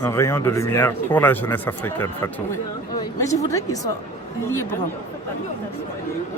un rayon de lumière pour la jeunesse africaine, Fatou. Oui. Mais je voudrais qu'ils soient libres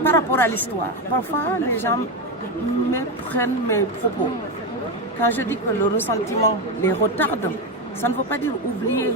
par rapport à l'histoire. Parfois, les gens méprennent mes propos. Quand je dis que le ressentiment les retarde, ça ne veut pas dire oublier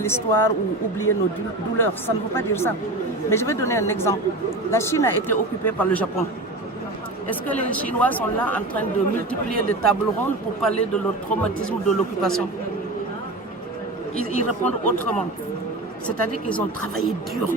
l'histoire ou oublier nos douleurs. Ça ne veut pas dire ça. Mais je vais donner un exemple. La Chine a été occupée par le Japon. Est-ce que les Chinois sont là en train de multiplier des tables rondes pour parler de leur traumatisme de l'occupation? Ils répondent autrement. C'est-à-dire qu'ils ont travaillé dur.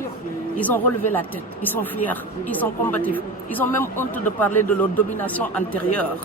Ils ont relevé la tête. Ils sont fiers. Ils sont combatifs. Ils ont même honte de parler de leur domination antérieure.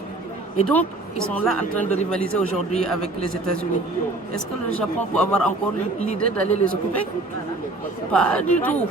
Et donc, ils sont là en train de rivaliser aujourd'hui avec les États-Unis. Est-ce que le Japon peut avoir encore l'idée d'aller les occuper? Pas du tout.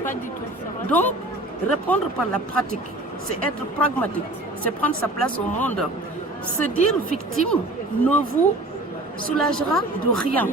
Donc, répondre par la pratique, c'est être pragmatique, c'est prendre sa place au monde. Se dire victime ne vous soulagera de rien.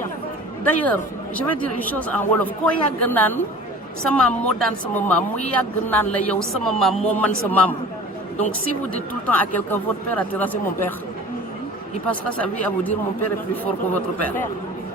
D'ailleurs, je vais dire une chose en Wolof. Ko yag nan sama mo dan sama mam, mu yag nan la yow sama mam mo man sa mam. Donc si vous dites tout le temps à quelqu'un votre père a terrassé mon père, il passera sa vie à vous dire mon père est plus fort que votre père.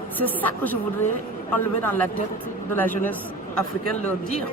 C'est ça que je voudrais enlever dans la tête de la jeunesse africaine, leur dire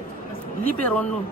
libérons-nous.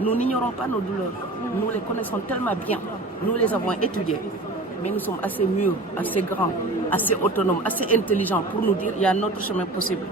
Nous n'ignorons pas nos douleurs. Nous les connaissons tellement bien. Nous les avons étudiées. Mais nous sommes assez mûrs, assez grands, assez autonomes, assez intelligents pour nous dire qu'il y a un autre chemin possible.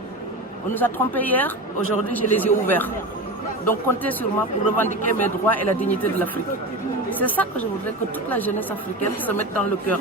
On nous a trompés hier, aujourd'hui j'ai les yeux ouverts. Donc comptez sur moi pour revendiquer mes droits et la dignité de l'Afrique. C'est ça que je voudrais que toute la jeunesse africaine se mette dans le cœur.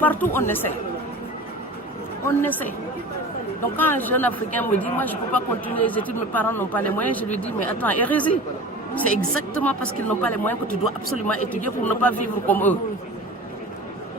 Partout on essaie. On essaie. Donc quand un jeune Africain me dit, moi je ne peux pas continuer les études, mes parents n'ont pas les moyens, je lui dis, mais attends, hérésie. C'est exactement parce qu'ils n'ont pas les moyens que tu dois absolument étudier pour ne pas vivre comme eux.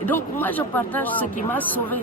Et donc moi je partage ce qui m'a sauvé.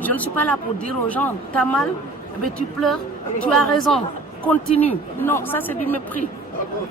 Je ne suis pas là pour dire aux gens, t'as mal, mais tu pleures, tu as raison, continue. Non, ça c'est du mépris.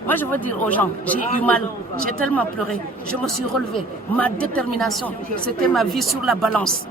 Moi je veux dire aux gens, j'ai eu mal, j'ai tellement pleuré, je me suis relevée. Ma détermination, c'était ma vie sur la balance.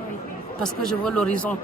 Parce que je veux l'horizon.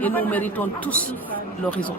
Et nous méritons tous l'horizon.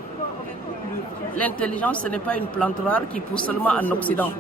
L'intelligence, ce n'est pas une plante rare qui pousse seulement en Occident.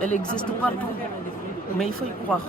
Elle existe partout. Mais il faut y croire.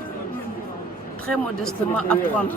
Très modestement apprendre.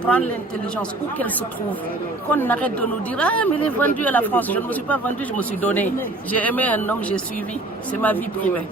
Prendre l'intelligence où qu'elle se trouve. Qu'on arrête de nous dire, ah mais elle est vendue à la France. Je ne me suis pas vendue, je me suis donnée. J'ai aimé un homme, j'ai suivi. C'est ma vie privée.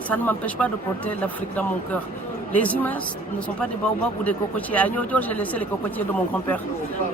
Ça ne m'empêche pas de porter l'Afrique dans mon cœur. Les humains ne sont pas des baobabs ou des cocotiers. À New York, j'ai laissé les cocotiers de mon grand-père.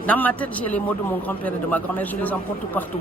Dans ma tête, j'ai les mots de mon grand-père et de ma grand-mère. Je les emporte partout.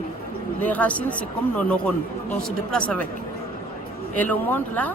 Les racines, c'est comme nos neurones. On se déplace avec. Et le monde, là,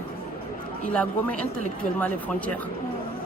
il a gommé intellectuellement les frontières.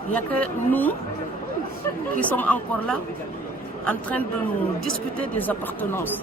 Il n'y a que nous qui sommes encore là, en train de nous discuter des appartenances.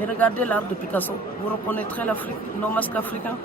Et regardez l'art de Picasso. Vous reconnaîtrez l'Afrique, nos masques africains.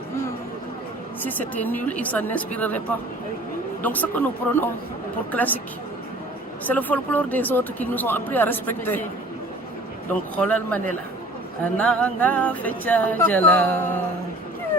Si c'était nul, il ne s'en inspirerait pas. Donc ce que nous prenons pour classique, c'est le folklore des autres qui nous ont appris à respecter. Donc, Kholal Manela. Ananga fecha jala.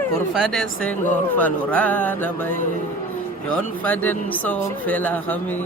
Korfade sengor falora dabaye. Yon faden som fela khami.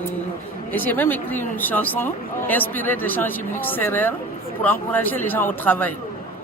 Et j'ai même écrit une chanson inspirée des chants bibliques serrères pour encourager les gens au travail.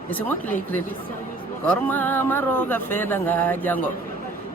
Et c'est moi qui l'ai écrit. Korma maroga fedanga django.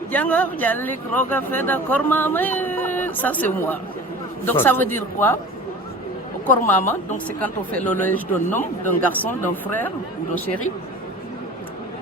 Django djalik roga feda korma me. Ça c'est moi. Donc ça veut dire quoi? Kormama, donc c'est quand on fait l'horloge d'un homme, d'un garçon, d'un frère ou d'un chéri.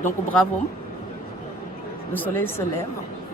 Donc bravo. Le soleil se lève.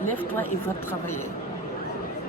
Lève-toi et va travailler.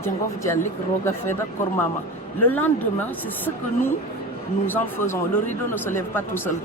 Djangov djalik roga feda kormama. Le lendemain, c'est ce que nous en faisons. Le rideau ne se lève pas tout seul.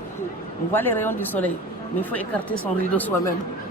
On voit les rayons du soleil, mais il faut écarter son rideau soi-même.